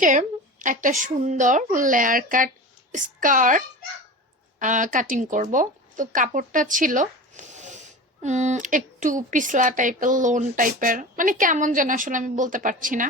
আজকে একটা সুন্দর লেয়ার কাট স্কার্ট কাটিং করব। তো কাপড়টা ছিল একটু পিছলা টাইপের, লোন টাইপের, মানে কেমন যেন আসলে আমি বলতে পারছি না।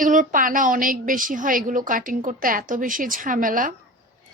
এগুলোর পানা অনেক বেশি হয়, এগুলো কাটিং করতে এত বেশি ঝামেলা,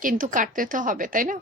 কিন্তু কাটতে তো হবে, তাই না?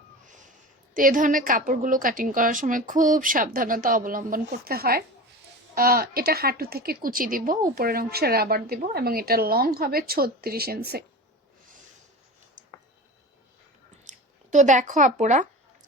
তো এই ধরনের কাপড়গুলো কাটিং করার সময় খুব সাবধানতা অবলম্বন করতে হয়। এটা হাঁটু থেকে কুচি দিব, উপরের অংশে রাবার দিব, এবং এটা লং হবে 36 ইঞ্চি। তো দেখো আপুরা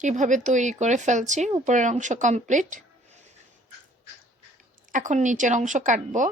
কিভাবে তৈরি করে ফেলছি। উপরের অংশ কমপ্লিট, এখন নিচের অংশ কাটবো।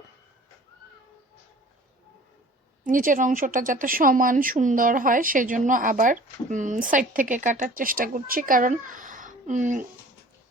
নিচের অংশটা যাতে সমান সুন্দর হয় সেজন্য আবার সাইড থেকে কাটার চেষ্টা করছি, কারণ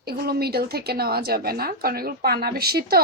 এগুলো মিডল থেকে নেওয়া যাবে না, কারণ এগুলো পানা বেশি, তো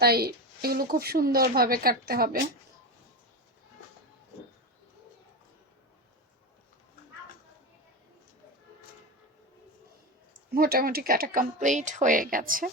তাই এগুলো খুব সুন্দরভাবে কাটতে হবে। মোটামুটি কাটা কমপ্লিট হয়ে গেছে।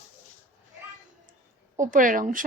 উপরের অংশ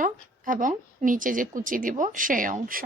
এবং নিচে যে কুচি দিব সেই অংশ।